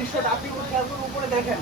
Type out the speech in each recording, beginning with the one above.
দৃশ্যটা আপনি খেয়াল করে উপরে দেখেন।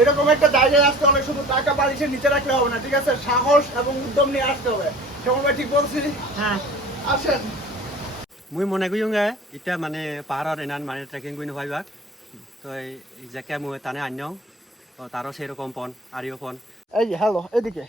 এরকম একটা জায়গায় আসতে হলে শুধু টাকা বাড়িছে নিচে রাখলে হবে না, ঠিক আছে? সাহস এবং উদ্যম নিয়ে আসতে হবে। কেমন ভাই ঠিক বলছি? হ্যাঁ আসেন। মুই মনে করিগে এতিয়া মানে পাহাড়ত এনান মানে ট্রেকিং কৰি নভাইবাক তো জেকে মই টানে আনিও তারও সেরকম পন আরিও পন এই যে হ্যালো, এদিকে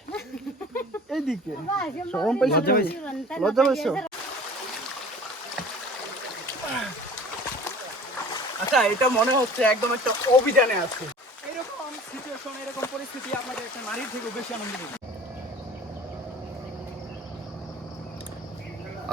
এইদিকে শরম পাইছো তুমি? লজ্জা পাইছো? আচ্ছা, এটা মনে হচ্ছে একদম একটা অভিযানে আছে। এরকম সিচুয়েশন, এরকম পরিস্থিতি আপনাদের একটা নারীর থেকেও বেশি আনন্দ দেবে।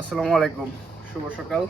আসসালামু আলাইকুম, শুভ সকাল।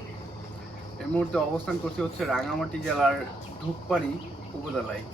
এই মুহূর্তে অবস্থান করছি হচ্ছে রাঙামাটি জেলার ধূপপাড়ি উপজেলায়।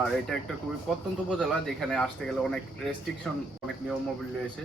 আর এটা একটা খুবই প্রত্যন্ত উপজেলা, যেখানে আসতে গেলে অনেক রেস্ট্রিকশন, অনেক নিয়মাবলী রয়েছে।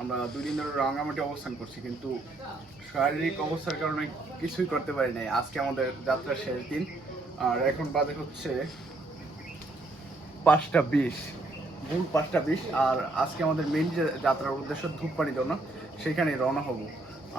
আমরা 2 দিন ধরে রাঙামাটি অবস্থান করছি, কিন্তু শারীরিক অবস্থার কারণে কিছুই করতে পারি নাই। আজকে আমাদের যাত্রার শেষ দিন, আর এখন বাজে হচ্ছে 5:20, ভোর 5:20। আর আজকে আমাদের মেইন যে যাত্রার উদ্দেশ্য ধূপপাড়ির জন্য, সেখানে রওনা হব।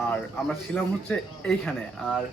আর আমরা ছিলাম হচ্ছে এইখানে, আর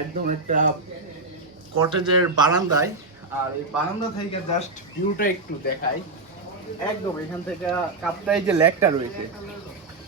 একদম একটা কটেজের বারান্দায়। আর এই বারান্দা থেকে জাস্ট ভিউটা একটু দেখাই। একদম এখান থেকে কাপ্তাই যে লেকটা রয়েছে,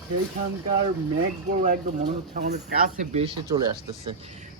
সেইখানকার মেঘগুলো একদম মনে হচ্ছে আমাদের কাছে বেশি চলে আসতেছে।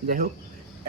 যাই হোক,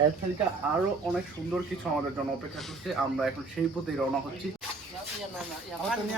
এর থেকে আরো অনেক সুন্দর কিছু আমাদের জন্য অপেক্ষা করছে। আমরা এখন সেই পথেই রওনা হচ্ছি।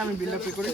আমি বিল্ড আপ করি।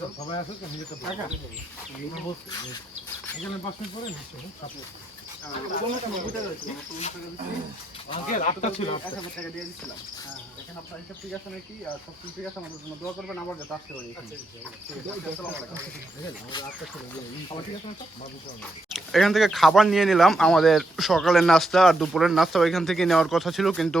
এখান থেকে খাবার নিয়ে নিলাম, আমাদের সকালের নাস্তা আর দুপুরের নাস্তা এখান থেকে নেওয়ার কথা ছিল, কিন্তু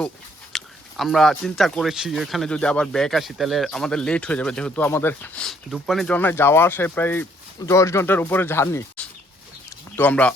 আমরা চিন্তা করেছি এখানে যদি আবার ব্যাক আসি তাহলে আমাদের লেট হয়ে যাবে, যেহেতু আমাদের ধূপপাড়ির জন্য যাওয়া আসায় প্রায় 10 ঘন্টার উপরে জার্নি। তো আমরা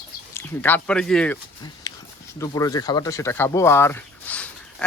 ঘাটপাড়ে গিয়ে দুপুরে যে খাবারটা সেটা খাবো। আর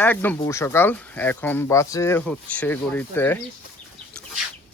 একদম ভোর সকাল, এখন বাজে হচ্ছে ঘড়িতে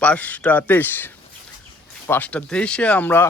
5:23। 5:23-এ আমরা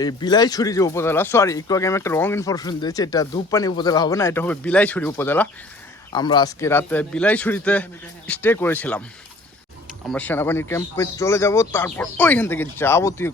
এই বিলাইছড়ি যে উপজেলা, সরি একটু আগে আমি একটা রং ইনফরমেশন দিয়েছি, এটা ধূপপাড়ি উপজেলা হবে না, এটা হবে বিলাইছড়ি উপজেলা। আমরা আজকে রাতে বিলাইছড়িতে স্টে করেছিলাম। আমরা সেনাবাহিনী ক্যাম্পে চলে যাব, তারপর ওইখান থেকে যাবতীয়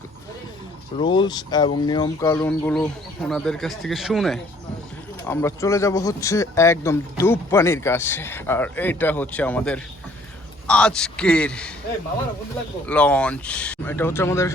রুলস এবং নিয়মকানুনগুলো ওনাদের কাছ থেকে শুনে আমরা চলে যাব হচ্ছে একদম ধূপপাড়ির কাছে। আর এটা হচ্ছে আমাদের আজকের লঞ্চ। এটা হচ্ছে আমাদের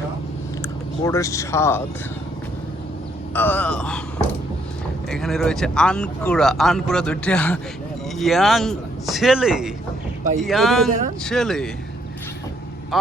বোর্ডের ছাদ। এখানে রয়েছে আনকুরা 2টা ইয়াং ছেলে।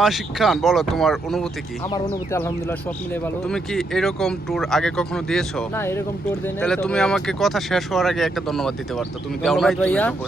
আশিক খান, বলো তোমার অনুভূতি কি? আমার অনুভূতি আলহামদুলিল্লাহ সব মিলে ভালো। তুমি কি এরকম ট্যুর আগে কখনো দিয়েছো? না, এরকম ট্যুর দেই না। তাহলে তুমি আমাকে কথা শেষ হওয়ার আগে একটা ধন্যবাদ দিতে পারতো। তুমি দাও নাই,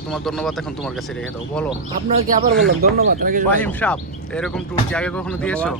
তোমার ধন্যবাদ এখন তোমার কাছে রেখে দাও। বলো। আপনাকে আবার বললাম ধন্যবাদ। ফাহিম সাহেব, এরকম ট্যুর কি আগে কখনো দিয়েছো?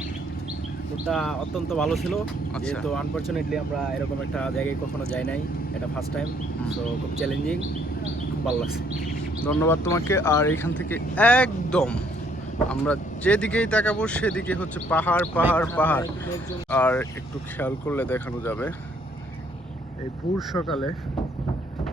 ট্যুরটা অত্যন্ত ভালো ছিল, যেহেতু আনফরচুনেটলি আমরা এরকম একটা জায়গায় কখনো যাই নাই, এটা ফার্স্ট টাইম। সো খুব চ্যালেঞ্জিং, খুব ভালো লাগছে। ধন্যবাদ তোমাকে। আর এখান থেকে একদম আমরা যেদিকেই তাকাবো সেদিকে হচ্ছে পাহাড় পাহাড় পাহাড়। আর একটু খেয়াল করলে দেখানো যাবে এই ভোর সকালে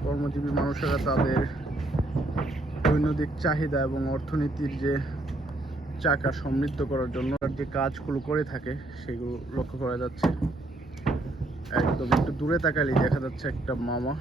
কর্মজীবী মানুষেরা তাদের দৈনন্দিন চাহিদা এবং অর্থনীতির যে চাকা সমৃদ্ধ করার জন্য যে কাজগুলো করে থাকে সেগুলো লক্ষ্য করা যাচ্ছে। একদম একটু দূরে তাকালেই দেখা যাচ্ছে একটা মামা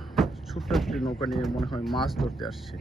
ছোট্ট একটি নৌকা নিয়ে মনে হয় মাছ ধরতে আসছে।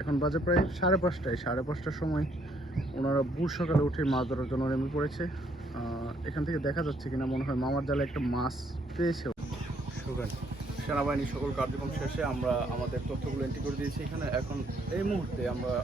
এখন বাজে প্রায় 5:30। 5:30টার সময় ওনারা ভোর সকালে উঠে মাছ ধরার জন্য নেমে পড়েছে। এখান থেকে দেখা যাচ্ছে কিনা, মনে হয় মামার জালে একটা মাছ পেয়েছে। সেনাবাহিনীর সকল কার্যক্রম শেষে আমরা আমাদের তথ্যগুলো এন্ট্রি করে দিয়েছি এখানে। এখন এই মুহূর্তে আমরা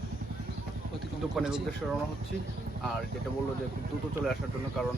দোকানের উদ্দেশ্যে রওনা হচ্ছি। আর যেটা বললো যে খুব দ্রুত চলে আসার জন্য, কারণ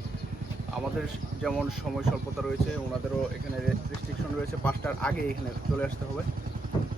আমাদের যেমন সময় স্বল্পতা রয়েছে, ওনাদেরও এখানে রেস্ট্রিকশন রয়েছে, 5টার আগে এখানে চলে আসতে হবে।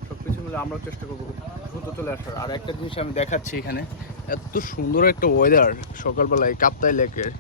সব কিছু মিলে আমরাও চেষ্টা করবো দ্রুত চলে আসার। আর একটা জিনিস আমি দেখাচ্ছি, এখানে এত সুন্দর একটা ওয়েদার সকালবেলায় কাপ্তাই লেকের,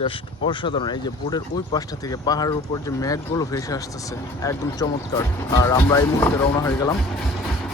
জাস্ট অসাধারণ। এই যে বোর্ডের ওই পাশটা থেকে পাহাড়ের উপর যে মেঘগুলো ভেসে আসতেছে, একদম চমৎকার। আর আমরা এই মুহূর্তে রওনা হয়ে গেলাম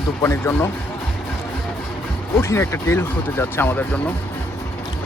ধূপপাড়ির জন্য। কঠিন একটা ডেল হতে যাচ্ছে আমাদের জন্য।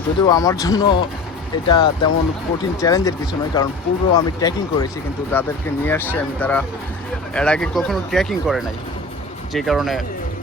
যদিও আমার জন্য এটা তেমন কঠিন চ্যালেঞ্জের কিছু নয়, কারণ পূর্বেও আমি ট্রেকিং করেছি, কিন্তু যাদেরকে নিয়ে আসছি আমি তারা এর আগে কখনো ট্রেকিং করে নাই, যে কারণে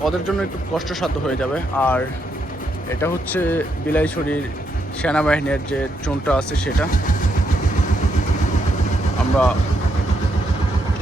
ওদের জন্য একটু কষ্টসাধ্য হয়ে যাবে। আর এটা হচ্ছে বিলাইছড়ির সেনাবাহিনীর যে চুনটা আছে সেটা। আমরা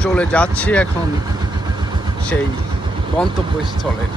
চলে যাচ্ছি এখন সেই গন্তব্যস্থলে।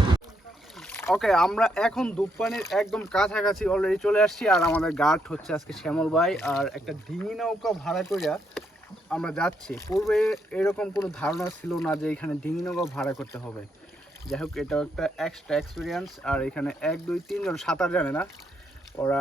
ওকে, আমরা এখন ধূপপানির একদম কাছাকাছি অলরেডি চলে আসছি। আর আমাদের গার্ড হচ্ছে আজকে শ্যামল ভাই। আর একটা ডিঙি নৌকা ভাড়া করিয়া আমরা যাচ্ছি। পূর্বে এরকম কোনো ধারণা ছিল না যে এখানে ডিঙি নৌকা ভাড়া করতে হবে। যাই হোক, এটাও একটা এক্সট্রা এক্সপিরিয়েন্স। আর এখানে 1 2 3 জন সাঁতার জানে না, ওরা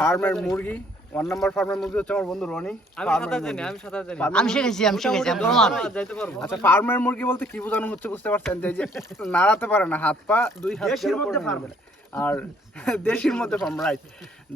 ফার্মের মুরগি। 1 নাম্বার ফার্মের মুরগি হচ্ছে আমার বন্ধু রনি। আচ্ছা, ফার্মের মুরগি বলতে কি বোঝানো হচ্ছে বুঝতে পারছেন? যে নাড়াতে পারে না, হাত পা 2 হাত আর দেশির মধ্যে ফার্ম, রাইট।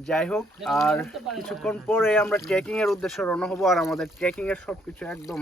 যাই হোক, আর কিছুক্ষণ পরে আমরা ট্রেকিং এর উদ্দেশ্যে রওনা হবো। আর আমাদের ট্রেকিং এর সবকিছু একদম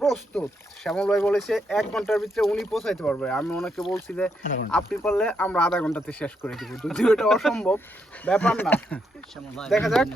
প্রস্তুত। শ্যামল ভাই বলেছে 1 ঘন্টার ভিতরে উনি পৌঁছাইতে পারবে। আমি ওনাকে বলছি যে আপনি পারলে আমরা আধা ঘন্টাতে শেষ করে দিব, যদিও এটা অসম্ভব ব্যাপার না, দেখা যাক।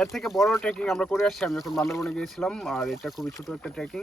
এর থেকে বড় ট্রেকিং আমরা করে আসছি। আমি যখন বান্দরবনে গিয়েছিলাম, আর এটা খুবই ছোট একটা ট্রেকিং।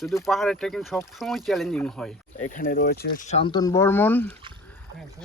যদিও পাহাড়ের ট্রেকিং সবসময় চ্যালেঞ্জিং হয়। এখানে রয়েছে শান্তন বর্মন,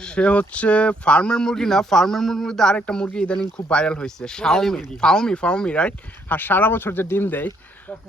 সে হচ্ছে ফার্মের মুরগি না, ফার্মের মুরগির মধ্যে আরেকটা মুরগি ইদানিং খুব ভাইরাল হয়েছে, ফাউমি, রাইট। আর সারা বছর যে ডিম দেয়।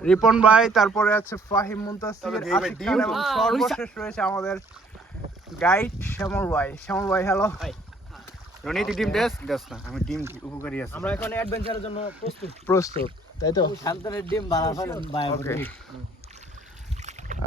রিপন ভাই, তারপরে আছে ফাহিম মুনতাসির, আশিক খান, এবং সর্বশেষ রয়েছে আমাদের গাইড শ্যামল ভাই। শ্যামল ভাই, হ্যালো। রনি, তুই ডিম দেস না? আমি ডিম উপকারী আছি। আমরা এখন অ্যাডভেঞ্চারের জন্য প্রস্তুত, তাই তো? শান্তনের ডিম বাড়া ফেলেন ভাই। ওকে।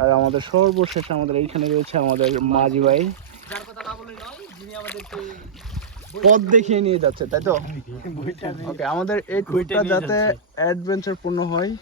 আর আমাদের সর্বশেষ আমাদের এইখানে রয়েছে আমাদের মাঝি ভাই, যার কথা না বলে নয়, যিনি আমাদেরকে পথ দেখিয়ে নিয়ে যাচ্ছে, তাই তো? ওকে, আমাদের এই ট্যুরটা যাতে অ্যাডভেঞ্চার পূর্ণ হয়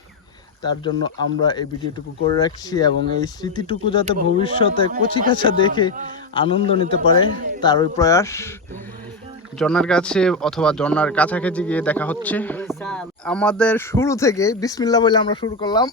তার জন্য আমরা এই ভিডিওটুকু করে রাখছি, এবং এই স্মৃতিটুকু যাতে ভবিষ্যতে কচিকাঁচা দেখে আনন্দ নিতে পারে তার ওই প্রয়াস। ঝর্ণার কাছে অথবা ঝর্ণার কাছাকাছি গিয়ে দেখা হচ্ছে। আমাদের শুরু থেকে বিসমিল্লাহ বলে আমরা শুরু করলাম।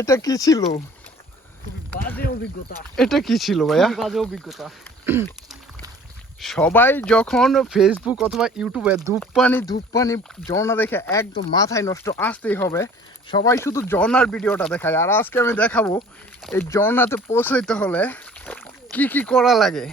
এটা কি ছিল? এটা কি ছিল ভাইয়া? সবাই যখন ফেসবুক অথবা ইউটিউবে ধূপপানি ঝর্ণা দেখে একদম মাথায় নষ্ট, আসতেই হবে। সবাই শুধু ঝর্ণার ভিডিওটা দেখায়। আর আজকে আমি দেখাবো এই ঝর্ণাতে পৌঁছাইতে হলে কি কি করা লাগে।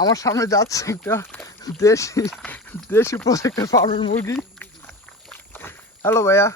আমার সামনে যাচ্ছে একটা দেশি প্রজেক্টের ফার্মের মুরগি। হ্যালো ভাইয়া।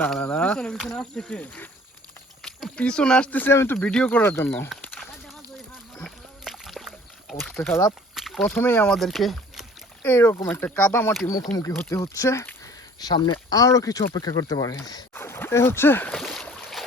না না না, পিছনে আসতেছি আমি তো ভিডিও করার জন্য। অবস্থা খারাপ। প্রথমেই আমাদেরকে এইরকম একটা কাদামাটি মুখোমুখি হতে হচ্ছে, সামনে আরো কিছু অপেক্ষা করতে পারে।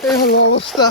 এই হলো অবস্থা।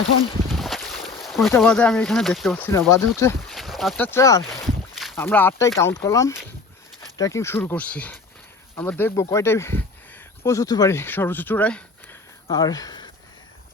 এখন কয়টা বাজে আমি এখানে দেখতে পাচ্ছি না, বাজে হচ্ছে 8:04। আমরা 8টায় কাউন্ট করলাম, ট্রেকিং শুরু করছি। আমরা দেখবো কয়টায় পৌঁছতে পারি সর্বোচ্চ চূড়ায়। আর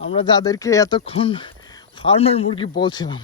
আমরা যাদেরকে এতক্ষণ ফার্মের মুরগি বলছিলাম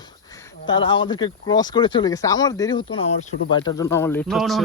তারা আমাদেরকে ক্রস করে চলে গেছে। আমার দেরি হতো না, আমার ছোট ভাইটার জন্য আমার লেট হচ্ছে।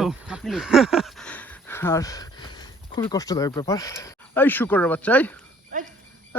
আর খুবই কষ্টদায়ক ব্যাপার। এই শুকরের বাচ্চা,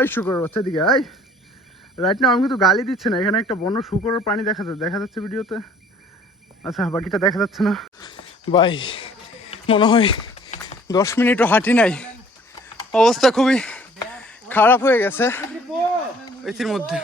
এই শুকরের বাচ্চা দিকে এই রাইট না। আমি কিন্তু গালি দিচ্ছে না, এখানে একটা বন্য শুকরের প্রাণী দেখা যাচ্ছে ভিডিওতে। আচ্ছা, বাকিটা দেখা যাচ্ছে না। ভাই মনে হয় 10 মিনিটও হাঁটি নাই, অবস্থা খুবই খারাপ হয়ে গেছে এটির মধ্যে।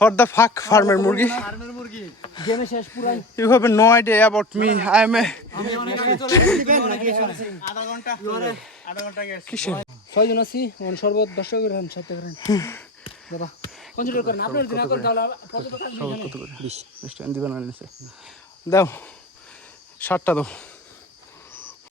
What the fuck, ফার্মের মুরগি? You have no idea about me. I am a... কিসের? 6 জন আছি, সর্বত 10 টাকা করেন, 7 টাকা করেন দাদা। কনসিডার করেন, আপনি যদি না করেন তাহলে কত টাকা দিবেন? কত করে? 20 টাকা দিবেন না নিচে। দাও 60টা দাও।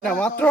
না, মাত্র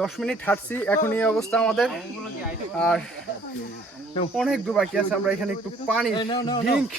10 মিনিট হাঁটছি, এখন এই অবস্থা আমাদের। আর অনেক দূর বাকি আছে, আমরা এখানে একটু পানি ড্রিঙ্ক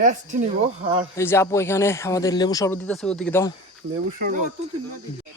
রেস্ট নিব। আর এই যে আপু এখানে আমাদের লেবু শরবত দিতেছে, ওদিকে দাও। লেবু শরবত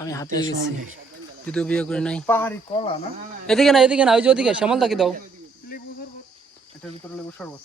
আমি হাতে গেছি, দ্বিতীয় বিয়ে করে নাই। পাহাড়ি কলা না? এদিকে না, ওই যে ওদিকে শ্যামলদাকে দাও। এটার ভিতরে লেবু শরবত।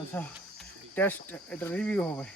আচ্ছা, টেস্ট এটা রিভিউ হবে।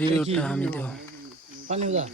রিভিউটা আমি দেব। পানি দাও।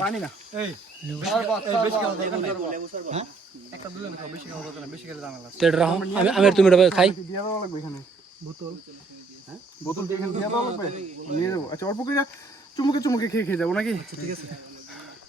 পানি না এই বেশি খাওয়া দরকার নাই হ্যাঁ একটা দুজন খাও বেশি খাওয়া দরকার নাই বেশি খেলে জানা লাগে তেড় রাখো আমি তুমি খাই দিয়া দেওয়া লাগবে এখানে বোতল হ্যাঁ বোতল দিয়ে এখানে দিয়া দেওয়া লাগবে নিয়ে যাবো আচ্ছা অল্প করে চুমুকে চুমুকে খেয়ে যাবো নাকি ঠিক আছে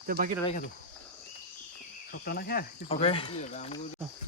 তো বাকিটা রেখে দাও সবটা না খেয়ে ওকে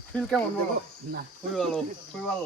ফিল কেমন বলো না খুবই ভালো খুবই ভালো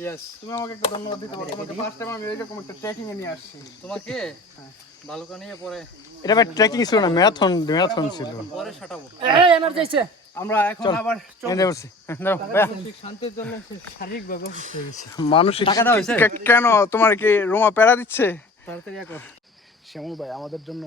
ইয়েস তুমি আমাকে একটা ধন্যবাদ দিতে পারো তোমাকে ফার্স্ট টাইম আমি এরকম একটা ট্রেকিং এ নিয়ে আসছি তোমাকে ভালো করে নিয়ে পরে এটা ভাই ট্রেকিং ছিল না ম্যারাথন ছিল পরে ছাটাবো এই এনার্জি আছে আমরা এখন আবার এনে বসছি দাও ভাই শান্তির জন্য শারীরিকভাবে অসুস্থ হয়ে গেছি মানসিক টাকা দেওয়া হয়েছে? কেন তোমার কি রোমা প্যারা দিচ্ছে তাড়াতাড়ি একো শ্যামল ভাই আমাদের জন্য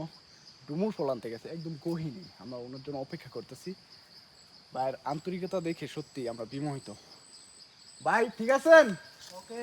ডুমুর ফল আনতে গেছে একদম গহীনে আমরা ওনার জন্য অপেক্ষা করতেছি ভাইয়ের আন্তরিকতা দেখে সত্যি আমরা বিমোহিত ভাই ঠিক আছেন ওকে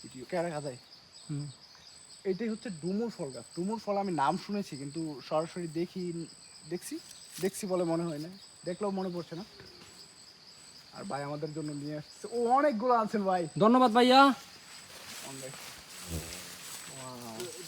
ভিডিও কে রাখা যায় এইটাই হচ্ছে ডুমুর ফল গাছ ডুমুর ফল আমি নাম শুনেছি কিন্তু সরাসরি দেখছি বলে মনে হয় না দেখলেও মনে পড়ছে না আর ভাই আমাদের জন্য নিয়ে আসছে ও অনেকগুলো আছেন ভাই ধন্যবাদ ভাইয়া অনেক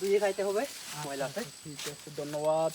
দুইয়ে খাইতে হবে ময়লা আছে ঠিক আছে ধন্যবাদ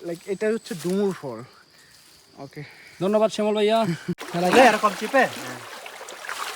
লাইক এটা হচ্ছে ডুমুর ফল ওকে ধন্যবাদ শ্যামল ভাইয়া এরকম চিপে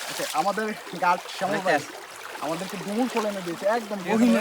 আচ্ছা আমাদের গার্ড শ্যামল ভাই আমাদেরকে ডুমুর ফল এনে দিয়েছে একদম গহীনে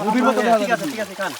গভীর মতো দেওয়া ঠিক আছে ঠিক আছে খান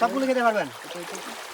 সবগুলো খেতে পারবেন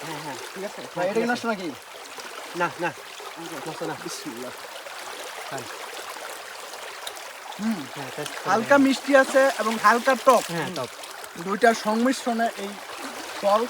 হ্যাঁ হ্যাঁ ঠিক আছে ভাই এটা কি নষ্ট নাকি না না নষ্ট না বিসমিল্লাহ খান হ্যাঁ taste করে হালকা মিষ্টি আছে এবং হালকা টক হ্যাঁ টক দুইটার সংমিশ্রণে এই ফল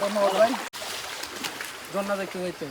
ধন্যবাদ ভাই ধন্যবাদ দেখতে যাইতে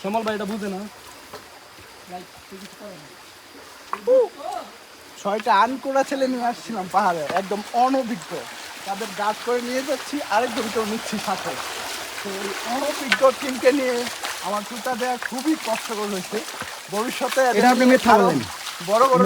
শ্যামল ভাই এটা বুঝে না ছয়টা আনকোড়া ছেলে নিয়ে আসছিলাম পাহাড়ে একদম অনভিজ্ঞ তাদের গাছ করে নিয়ে যাচ্ছি আরেকজনকেও নিচ্ছি সাথে তো এই অনভিজ্ঞ টিমকে নিয়ে আমার টুটা দেওয়া খুবই কষ্টকর হয়েছে ভবিষ্যতে এটা আপনি মিথ্যা আরো বলেন। বড় বড়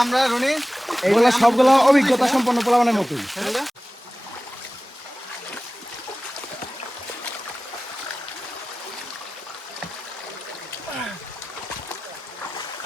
আমরা রনি এগুলা সবগুলা অভিজ্ঞতা সম্পন্ন পোলাপানের মতোই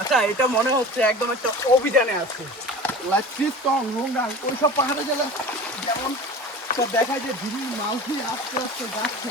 আচ্ছা এটা মনে হচ্ছে একদম একটা অভিযানে আছে লাচিতং রোঙ্গাং ওইসব পাহাড়ে গেলে যেমন তো দেখায় যে ঝিরির মাছ দিয়ে আস্তে আস্তে যাচ্ছে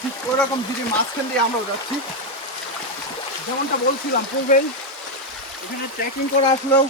ঠিক ওরকম ঝিরির মাঝখান দিয়ে আমরাও যাচ্ছি যেমনটা বলছিলাম পূর্বেই এখানে ট্রেকিং করা আসলেও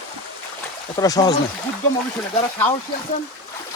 এতটা সহজ না উদ্যম অভিযানে যারা সাহসী আছেন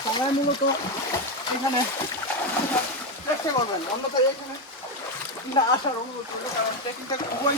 তারাই মূলত এখানে চেষ্টা করবেন অন্যথায় এখানে না আসার অনুরোধ করবে কারণ ট্রেকিংটা খুবই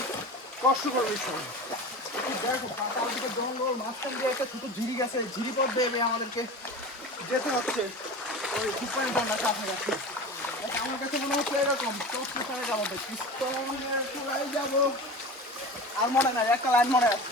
কষ্টকর বিষয় দেখো পাতার দিকে জঙ্গল মাঝখান দিয়ে একটা ছোট ঝিরি গেছে ঝিরি পথ দেবে আমাদেরকে যেতে হচ্ছে ওই সুপারি ঠান্ডা কাছাকাছি আমার কাছে মনে হচ্ছে এরকম চোখে সারে যাবো পিস্তলের চূড়ায় যাবো আর মনে নাই একটা লাইন মনে আছে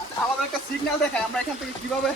আচ্ছা আমাদের একটা সিগন্যাল দেখায় আমরা এখান থেকে কিভাবে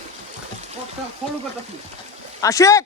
পথটা ফলো করতেছি আশিক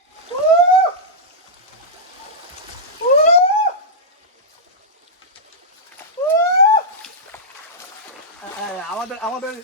আমাদের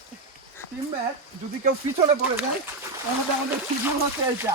টিমমেট যদি কেউ পিছনে পড়ে যায় তাহলে আমাদের সিগন্যাল হচ্ছে এইটা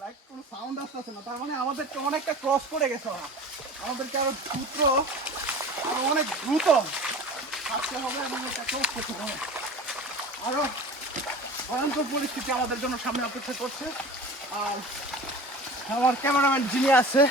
লাইক কোনো সাউন্ড আসতেছে না তার মানে আমাদেরকে অনেকটা ক্রস করে গেছে ওরা আমাদেরকে আরো অনেক দ্রুত আসতে হবে এবং এটা ক্রস করতে হবে আরো ভয়ঙ্কর পরিস্থিতি আমাদের জন্য সামনে অপেক্ষা করছে আর আমার ক্যামেরাম্যান যিনি আছে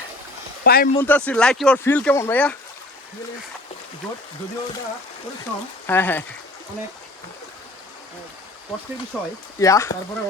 Faim Muntasir like your feel কেমন ভাইয়া যদিও এটা পরিশ্রম হ্যাঁ হ্যাঁ অনেক কষ্টের বিষয় ইয়া তারপরে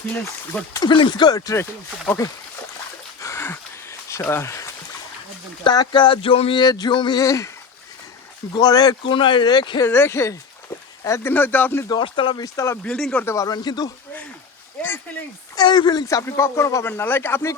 feelings good feelings good trek okay টাকা জমিয়ে জমিয়ে ঘরের কোনায় রেখে রেখে একদিন হয়তো আপনি 10তলা 20তলা বিল্ডিং করতে পারবেন কিন্তু এই ফিলিংস আপনি কখনো পাবেন না লাইক আপনি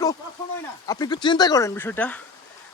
একটু চিন্তা করেন বিষয়টা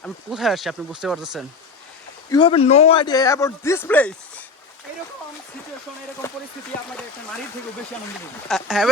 আমি কোথায় আসছি আপনি বুঝতে পারতেছেন you have no idea about this place এরকম সিচুয়েশন এরকম পরিস্থিতি আপনাদের একটা নারীর থেকেও বেশি আনন্দ দেবে হ্যাঁ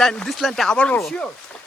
লাইন দিস লাইনটা আবার বলো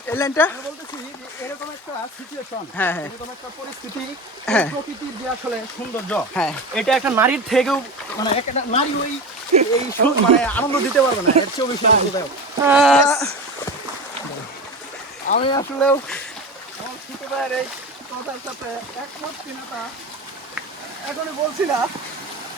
এই লাইনটা আমি বলতেছি যে এরকম একটা সিচুয়েশন হ্যাঁ, হ্যাঁ। এরকম একটা পরিস্থিতি হ্যাঁ। প্রকৃতির যে আসলে সৌন্দর্য হ্যাঁ এটা একটা নারীর থেকেও মানে একটা নারী ওই এই মানে আনন্দ দিতে পারবে না এর চেয়েও বেশি আনন্দদায়ক আমি আসলেও আমার ছোট ভাইয়ের এই কথার সাথে একমত কিনা তা এখনই বলছি না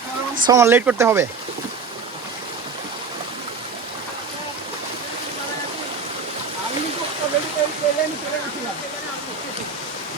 কারণ সমান লেট করতে হবে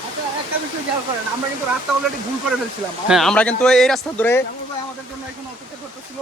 আচ্ছা, একটা বিষয় খেয়াল করেন, আমরা কিন্তু রাস্তা অলরেডি ভুল করে ফেলছিলাম। হ্যাঁ আমরা কিন্তু এই রাস্তা ধরে শ্যামল ভাই আমাদের জন্য এখানে অপেক্ষা করতেছিল,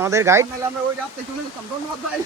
আমাদের গাইড নাহলে আমরা ওই রাস্তায় চলে যেতাম। ধন্যবাদ ভাই।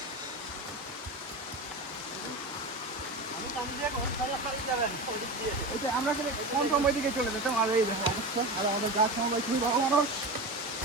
এই যে আমরা কিন্তু কনফার্ম ওইদিকে চলে যেতাম, আর এই দেখো অবস্থা। আর আমাদের গাছ শ্যামল ভাই খুবই ভালো মানুষ।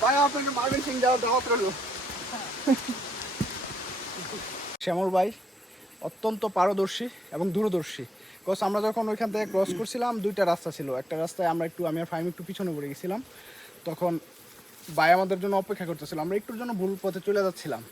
ভাই আপনাকে মার্ভিন সিং যাওয়ার দাওয়াত রইল। শ্যামল ভাই অত্যন্ত পারদর্শী এবং দূরদর্শী। বিকজ আমরা যখন ওইখান থেকে ক্রস করছিলাম, দুইটা রাস্তা ছিল। একটা রাস্তায় আমি আর ফাহিম একটু পিছনে পড়ে গেছিলাম, তখন ভাই আমাদের জন্য অপেক্ষা করতেছিল। আমরা একটুর জন্য ভুল পথে চলে যাচ্ছিলাম,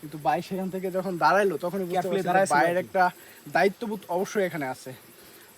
কিন্তু ভাই সেখান থেকে যখন দাঁড়াইলো তখন ভাইয়ের একটা দায়িত্ববোধ অবশ্যই এখানে আছে।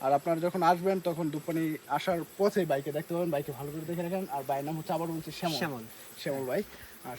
আর আপনারা যখন আসবেন তখন দুপানি আসার পথে বাইকে দেখতে পাবেন, বাইকে ভালো করে দেখে রাখেন। আর ভাইয়ের নাম হচ্ছে, আবার বলছি, শ্যামল ভাই।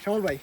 শ্যামল ভাই,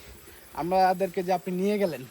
আমাদেরকে যে আপনি নিয়ে গেলেন,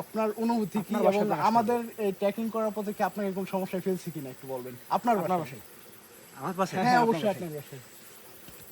আপনার অনুভূতি কি? এবং আমাদের এই ট্রেকিং করার পথে কি আপনাকে কোন সমস্যায় ফেলছি কিনা একটু বলবেন। আপনার বাসায়? আমার পাশে? হ্যাঁ অবশ্যই আপনার বাসায়।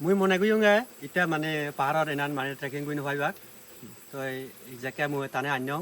মুই মনে কৰিওঁগে এতিয়া মানে পাহাৰত এনান মানে ট্ৰেকিং কৰি নহয়বাক তো যেকে মই তানে আন্যাও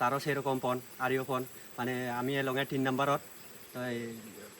তারও সেরকম পন আরিও পন মানে আমি লঙে 3 নম্বরত তো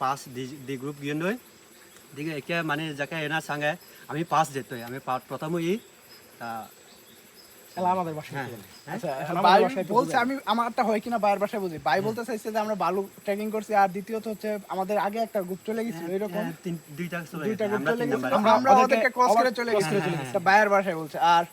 পাঁচ দি গ্রুপ গিয়ে নই দিকে একে মানে যাকে এনা সাঙ্গে আমি পাঁচ যেতে আমি প্রথম ই তা আমাদের বাসায়। আচ্ছা, ভাই বলছে, আমি আমারটা হয় কিনা ভাইয়ের বাসায় বুঝি। ভাই বলতে চাইছে যে আমরা বালু ট্রেকিং করছি, আর দ্বিতীয়ত হচ্ছে আমাদের আগে একটা গ্রুপ চলে গেছিল, এরকম দুইটা গ্রুপ চলে গেছিল, আমরা ওদেরকে ক্রস করে চলে গেছি। এটা ভাইয়ের বাসায় বলছে। আর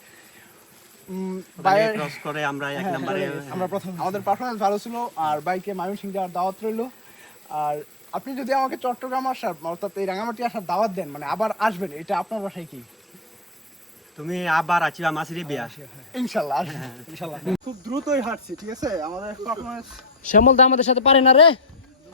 বাইরে ক্রস করে আমরা এক নম্বরে আমরা প্রথম, আমাদের পারফরম্যান্স ভালো ছিল। আর বাইকে ময়মনসিং যাওয়ার দাওয়াত রইল। আর আপনি যদি আমাকে চট্টগ্রাম আসার, অর্থাৎ এই রাঙামাটি আসার দাওয়াত দেন, মানে আবার আসবেন, এটা আপনার বাসায় কি? তুমি আবার আছিবা মাসিরি বিয়া ইনশাআল্লাহ ইনশাআল্লাহ। খুব দ্রুতই হাঁটছি, ঠিক আছে? আমাদের পারফরম্যান্স, শ্যামল দা আমাদের সাথে পারে না রে।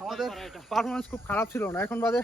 আমাদের পারফরম্যান্স খুব খারাপ ছিল না। এখন বাজে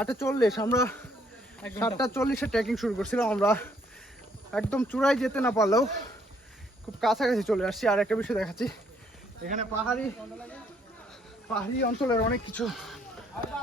8:40, আমরা 7:40-এ ট্রেকিং শুরু করছিলাম। আমরা একদম চূড়ায় যেতে না পারলেও খুব কাছাকাছি চলে আসছি। আর একটা বিষয় দেখাচ্ছি, এখানে পাহাড়ি অঞ্চলের অনেক কিছু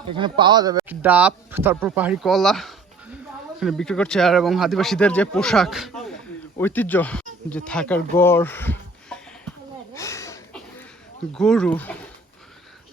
এখানে পাওয়া যাবে। ডাব, তারপর পাহাড়ি কলা এখানে বিক্রি করছে। আর এবং আদিবাসীদের যে পোশাক, ঐতিহ্য, যে থাকার গড়, গরু,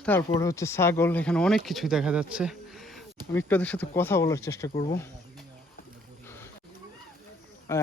তারপরে হচ্ছে ছাগল, এখানে অনেক কিছুই দেখা যাচ্ছে। আমি একটু ওদের সাথে কথা বলার চেষ্টা করব।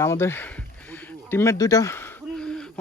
আমাদের টিমমেট দুইটা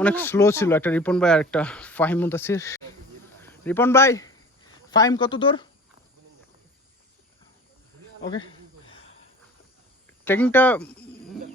অনেক স্লো ছিল, একটা রিপন ভাই আর একটা ফাহিম মুনতাসির। রিপন ভাই, ফাহিম কত দূর? ওকে, ট্রেকিংটা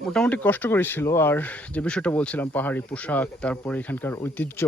মোটামুটি কষ্টকরই ছিল। আর যে বিষয়টা বলছিলাম, পাহাড়ি পোশাক, তারপরে এখানকার ঐতিহ্য,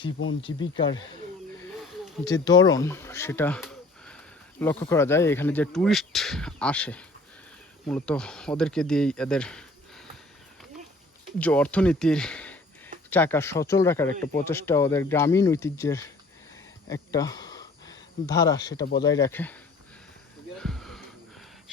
জীবন জীবিকার যে ধরন, সেটা লক্ষ্য করা যায়। এখানে যে ট্যুরিস্ট আসে, মূলত ওদেরকে দিয়েই এদের যে অর্থনীতির চাকা সচল রাখার একটা প্রচেষ্টা, ওদের গ্রামীণ ঐতিহ্যের একটা ধারা, সেটা বজায় রাখে।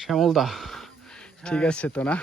শ্যামলদা, ঠিক আছে তো না?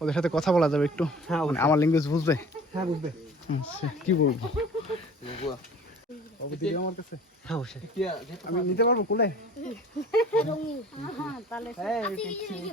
ওদের সাথে কথা বলা যাবে একটু? মানে আমার ল্যাঙ্গুয়েজ বুঝবে? হ্যাঁ বুঝবে। কি বলবো? আমার কাছে আমি নিতে পারবো কোলে?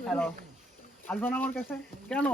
হ্যালো, আসবো না আমার কাছে? কেন?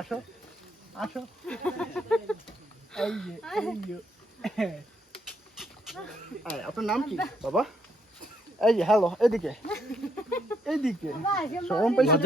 আসো আসো। এই যে আপনার নাম কি বাবা? এই যে হ্যালো, এদিকে শরম পাইছো?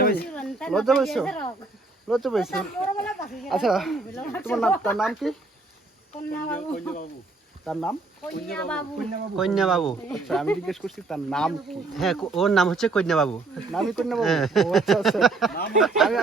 লজ্জা পাইছো? আচ্ছা, তার নাম কি? তার নাম কন্যা বাবু। আচ্ছা, আমি জিজ্ঞেস করছি তার নাম কি? হ্যাঁ, ওর নাম হচ্ছে কন্যা বাবু। নামই কন্যা বাবু? ও আচ্ছা আচ্ছা,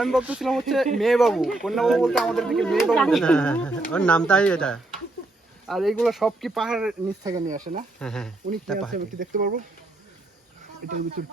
আমি ভাবতেছিলাম হচ্ছে মেয়ে বাবু। কন্যা বাবু বলতে আমাদের দিকে মেয়ে বাবু। ওর নামটাই এটা। আর এইগুলো সব কি পাহাড়ের নিচ থেকে নিয়ে আসে না? উনি কি আছে, আমি কি দেখতে পারবো? এটার ভিতর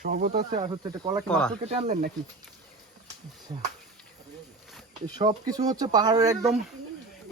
শরবত আছে, আর হচ্ছে এটা কলা কি মাত্র কেটে আনলেন নাকি? আচ্ছা, এই সব কিছু হচ্ছে পাহাড়ের একদম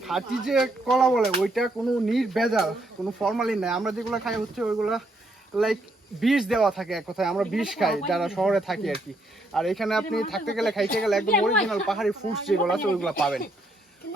খাঁটি যে কলা বলে, ওইটা কোনো নির্ভেজাল, কোনো ফরমালিন নাই। আমরা যেগুলো খাই হচ্ছে ওইগুলা লাইক বিষ দেওয়া থাকে, এক কথায় আমরা বিষ খাই যারা শহরে থাকি আর কি। আর এখানে আপনি থাকতে গেলে, খাইতে গেলে একদম অরিজিনাল পাহাড়ি ফ্রুটস যেগুলো আছে ওইগুলো পাবেন।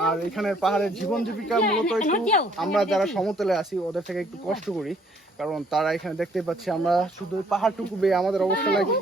আর এখানের পাহাড়ের জীবন জীবিকা মূলত একটু আমরা যারা সমতলে আছি ওদের থেকে একটু কষ্ট করি, কারণ তারা এখানে দেখতে পাচ্ছি আমরা শুধু পাহাড়টুকু বেয়ে আমাদের অবস্থা লাগে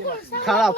খারাপ।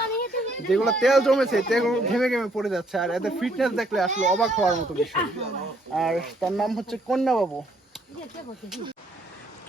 যেগুলো তেল জমেছে তেল ঘেমে ঘেমে পড়ে যাচ্ছে, আর এদের ফিটনেস দেখলে আসলে অবাক হওয়ার মতো বিষয়। আর তার নাম হচ্ছে কন্যা বাবু।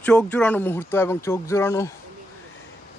চোখ জোড়ানো মুহূর্ত এবং চোখ জোড়ানো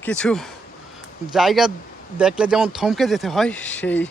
কিছু জায়গা দেখলে যেমন থমকে যেতে হয়, সেই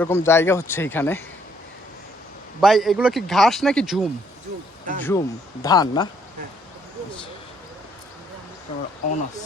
রকম জায়গা হচ্ছে এখানে। ভাই এগুলো কি ঘাস নাকি ঝুম? ঝুম ধান না? অনার্স।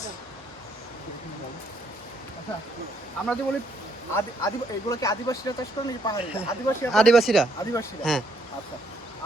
আচ্ছা, আমরা যে বলি এগুলো কি আদিবাসীরা চাষ করে নাকি পাহাড়ি? আদিবাসীরা। আদিবাসীরা, হ্যাঁ। আচ্ছা।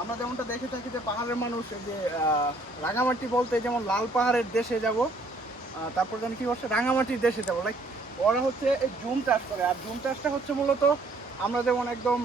আমরা যেমনটা দেখে থাকি যে পাহাড়ের মানুষ যে রাঙামাটি বলতে যেমন লাল পাহাড়ের দেশে যাব, তারপর যেন কি হচ্ছে রাঙামাটির দেশে যাব, লাইক ওরা হচ্ছে এই জুম চাষ করে। আর জুম চাষটা হচ্ছে মূলত আমরা যেমন একদম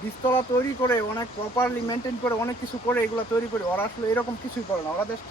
বীজতলা তৈরি করে অনেক প্রপারলি মেনটেন করে অনেক কিছু করে এগুলো তৈরি করে, ওরা আসলে এরকম কিছুই করে না। ওরা জাস্ট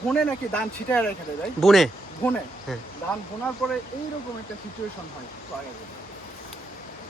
ভুনে নাকি ধান ছিটায় রেখে দেয়, তাই বুনে ভুনে হ্যাঁ। ধান ভোনার পরে এইরকম একটা সিচুয়েশন হয়।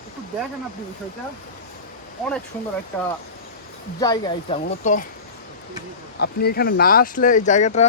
একটু দেখেন আপনি বিষয়টা, অনেক সুন্দর একটা জায়গা এটা। মূলত আপনি এখানে না আসলে এই জায়গাটা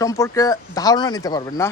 সম্পর্কে ধারণা নিতে পারবেন না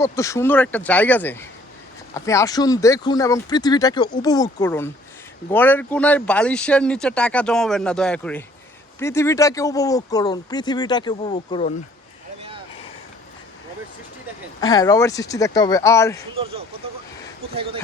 কত সুন্দর একটা জায়গা। যে আপনি আসুন, দেখুন এবং পৃথিবীটাকে উপভোগ করুন। ঘরের কোনায় বালিশের নিচে টাকা জমাবেন না দয়া করে, পৃথিবীটাকে উপভোগ করুন, পৃথিবীটাকে উপভোগ করুন। হ্যাঁ, রবের সৃষ্টি দেখতে হবে। আর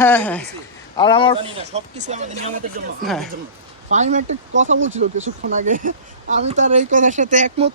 হ্যাঁ হ্যাঁ, আর আমার হ্যাঁ ফাইম একটা কথা বলছিল কিছুক্ষণ আগে, আমি তার এই কথার সাথে একমত।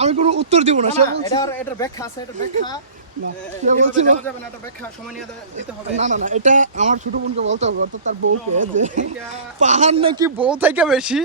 আমি কোনো উত্তর দিব না। এটার ব্যাখ্যা আছে, এটার ব্যাখ্যা না, সে বলছিল যাবে না, এটা ব্যাখ্যা সময় নিয়ে দিতে হবে। না না না, এটা আমার ছোট বোনকে বলতে হবে, অর্থাৎ তার বউকে, যে পাহাড় নাকি বউ থেকে বেশি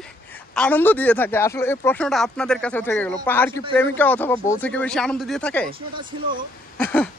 আনন্দ দিয়ে থাকে। আসলে এই প্রশ্নটা আপনাদের কাছে থেকে গেল, পাহাড় কি প্রেমিকা অথবা বউ থেকে বেশি আনন্দ দিয়ে থাকে? প্রশ্নটা ছিল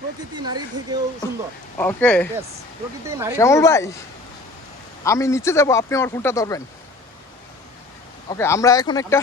প্রকৃতি নারী থেকেও সুন্দর। ওকে প্রকৃতি নারী। শ্যামল ভাই, আমি নিচে যাব, আপনি আমার ফোনটা ধরবেন। ওকে, আমরা এখন একটা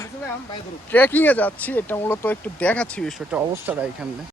ট্রেকিং এ যাচ্ছি। এটা মূলত একটু দেখাচ্ছি বিষয়টা, অবস্থাটা এখানে।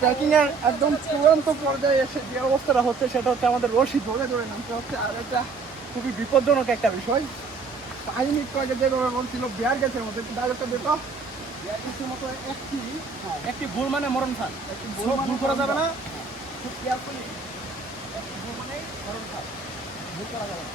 ট্রেকিং এর একদম চূড়ান্ত পর্যায়ে এসে যে অবস্থাটা হচ্ছে সেটা হচ্ছে আমাদের রশি ধরে ধরে নামতে হচ্ছে। আর এটা খুবই বিপজ্জনক একটা বিষয়। 5 মিনিট আগে যেভাবে বলছিল বিয়ার গেছে মধ্যে ডাইরেক্টটা দিত বিয়ার গেছের মতো একটি ভুল মানে মরণ খান, একটি ভুল করা যাবে না। খুব কেয়ারফুলি, একটি ভুল মানে মরণ খান, ভুল করা যাবে না।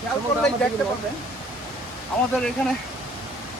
খেয়াল করলেই দেখতে পাবেন আমাদের এখানে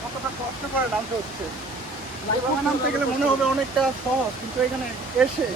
কতটা কষ্ট করে নামতে হচ্ছে। এইভাবে নামতে গেলে মনে হবে অনেকটা সহজ, কিন্তু এখানে এসে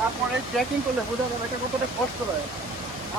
তারপরে ট্রেকিং করলে বোঝা যাবে এটা কতটা কষ্ট হয়।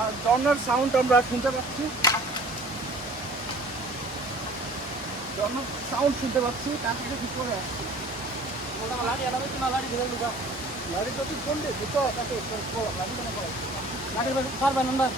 আর ঝর্ণার সাউন্ড আমরা শুনতে পাচ্ছি, ঝর্ণার সাউন্ড শুনতে পাচ্ছি, কাছে কাছে করে আসছি। লাড়ি যদি কোনটে দুটো তাকে লাড়ি কেন করে পারবেন আমরা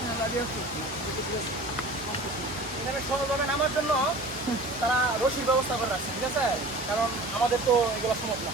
হ্যাঁ লাড়ি আসছে। এখানে সহজভাবে নামার জন্য তারা রশির ব্যবস্থা করে রাখছে, ঠিক আছে? কারণ আমাদের তো এগুলো সম্ভব না।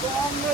তো আমরা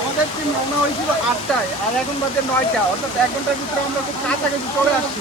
আমাদের টিম রওনা হয়েছিল 8টায়, আর এখন বাজে 9টা, অর্থাৎ 1 ঘন্টার ভিতরে আমরা খুব কাছাকাছি চলে আসছি।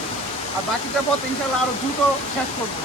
আর বাকিটা পথ ইনশাল্লাহ আরো দ্রুত শেষ করবো।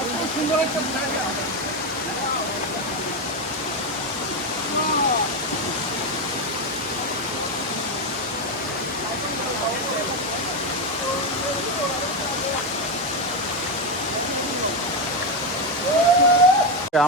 এত সুন্দর একটা জায়গা।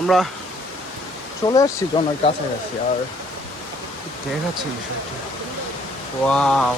আমরা চলে আসছি জনের কাছাকাছি, আর দেখাচ্ছি বিষয়টা। ওয়াও,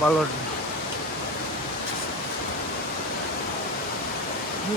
ভালো।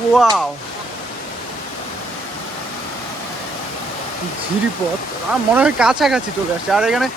ওয়াও, ঝিরিপথ, আমার মনে হয় কাছাকাছি চলে আসছে। আর এখানে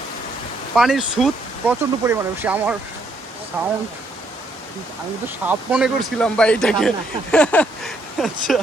পানির স্রোত প্রচন্ড পরিমাণে বেশি। আমার সাউন্ড, আমি তো সাপ মনে করছিলাম ভাই এটাকে। আচ্ছা,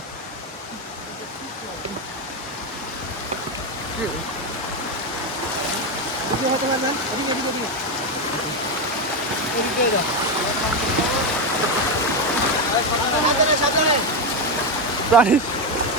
প্রাণীর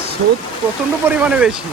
স্রোত প্রচণ্ড পরিমাণে বেশি।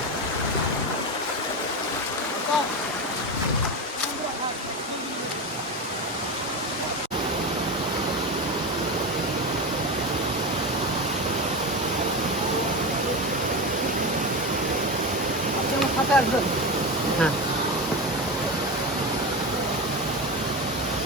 হ্যাঁ,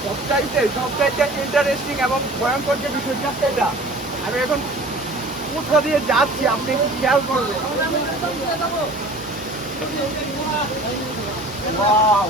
সবচাইতে ইন্টারেস্টিং এবং ভয়ঙ্কর যে বিষয়টা এটা, আমি এখন কোথা দিয়ে যাচ্ছি আপনি একটু খেয়াল করবেন। Wow!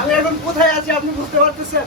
আমি এখন কোথায় আছি আপনি বুঝতে পারতেছেন?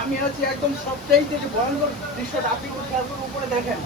আমি আছি একদম সবচাইতে যে ভয়ঙ্কর দৃশ্যটা, আপনি একটু খেয়াল করে উপরে দেখেন।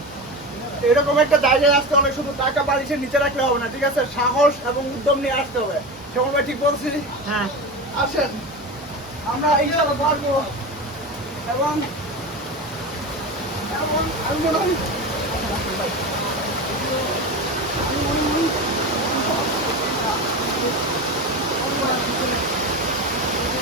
এরকম একটা জায়গায় আসতে হলে শুধু টাকা বাড়িছে নিচে রাখলে হবে না, ঠিক আছে? সাহস এবং উদ্যম নিয়ে আসতে হবে। সেমন ভাই ঠিক বলছি? হ্যাঁ। আসেন আমরা ইনশাআল্লাহ পারবো। এবং আমি মনে হয়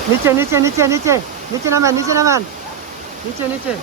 নিচে নিচে নিচে নিচে নিচে নামেন, নিচে নামেন, নিচে নিচে।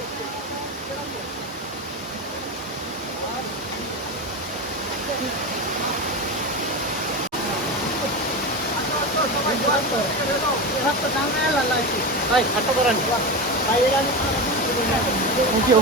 Thank you.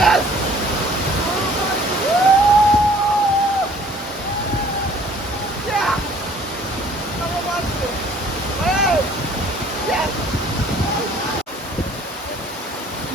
Yes! Yeah! Yes!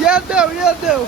Yeah, deu!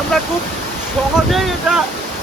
আমরা খুব সহজেই এটা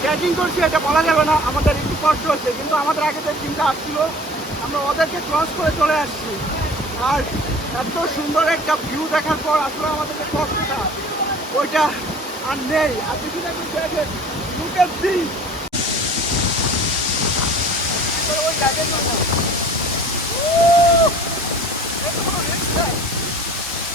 ট্রেকিং করছি, এটা বলা যাবে না। আমাদের একটু কষ্ট হচ্ছে, কিন্তু আমাদের আগে যে চিন্তা আসছিল আমরা ওদেরকে ক্রস করে চলে আসছি। আর এত সুন্দর একটা ভিউ দেখার পর আসলে আমাদের যে কষ্টটা ওইটা আর নেই। আর কিছু না কিছু দেখেন, look at this! ওই জায়গায়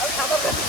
আমি সাঁতার কাটি।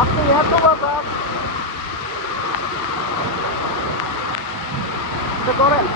আপনি এত বাতাস করেন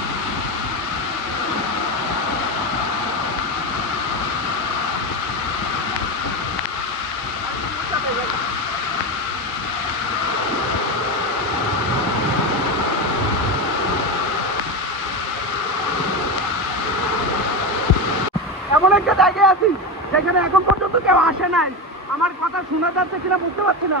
জায়গায় আছি যেখানে এখন পর্যন্ত কেউ আসে নাই। আমার কথা শোনা যাচ্ছে কিনা বুঝতে পারছি না।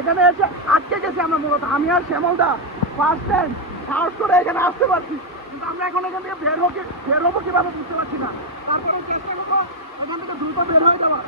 এখানে এসে আটকে গেছি আমরা, মূলত আমি আর শ্যামলদা ফার্স্ট টাইম সাহস করে এখানে আসতে পারছি, কিন্তু আমরা এখন এখান থেকে বের হবো কিভাবে বুঝতে পারছি না। তারপরে চেষ্টা করবো এখান থেকে দ্রুত বের হয়ে যাওয়া।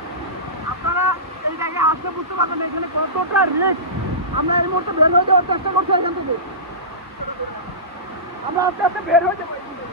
আপনারা এই জায়গায় আসতে বুঝতে পারবেন এখানে কতটা রিস্ক। আমরা এই মুহূর্তে বের হয়ে যাওয়ার চেষ্টা করছি এখান থেকে। আমরা আস্তে আস্তে বের হয়ে যাবো এখান থেকে।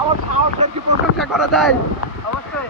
আমার সাহসের কি প্রশংসা করা যায়? অবশ্যই।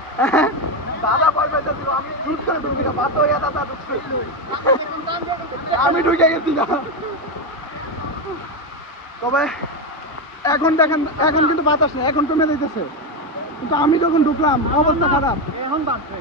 দাদা বলবে যে আমি জুট করে ঢুকি না, বাধ্য হইয়া দাদা ঢুকছে। আমি ঢুকে গেছি না। তবে এখন দেখেন, এখন কিন্তু বাতাস নেই, এখন কমে দিতেছে, কিন্তু আমি যখন ঢুকলাম অবস্থা খারাপ। এখন বাড়ছে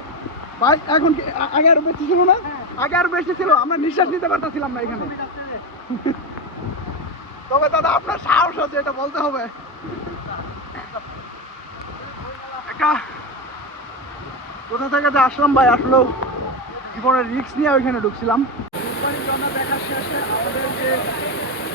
ভাই, এখন কি আগে আরো বেশি ছিল না? আগে আরো বেশি ছিল, আমরা নিঃশ্বাস নিতে পারতেছিলাম না এখানে। তবে দাদা আপনার সাহস আছে, এটা বলতে হবে। কোথা থেকে যে আসলাম ভাই, আসলেও জীবনের রিস্ক নিয়ে ওইখানে ঢুকছিলাম। রূপবাড়ি ঝর্ণা দেখা শেষে আমাদের যে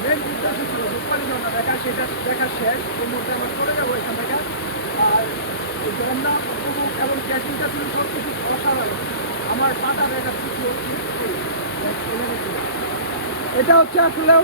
মেন উদ্দেশ্য ছিল রূপবাড়ি ঝর্ণা দেখা, সেটা দেখা শেষ। এই মুহূর্তে আমরা চলে যাবো এখান থেকে। আর এই ঝর্ণা উপভোগ এবং ক্যাচিংটা ছিল সব কিছু অসাধারণ। আমার পাটা দেখা এটা হচ্ছে আসলে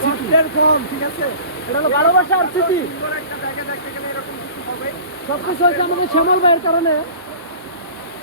স্মৃতির ফর্ম, ঠিক আছে? এটা হলো ভালোবাসার স্মৃতি। একটা জায়গা দেখতে গেলে এরকম কিছু হবে। সব কিছু হচ্ছে আমাদের শ্যামল ভাইয়ের কারণে।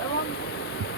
এবং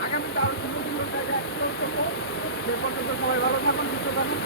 আগামীতে আরো সুন্দর সুন্দর জায়গা এক্সপ্লোর করবো। সে পর্যন্ত সবাই ভালো থাকুন, সুস্থ থাকুন।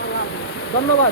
ধন্যবাদ।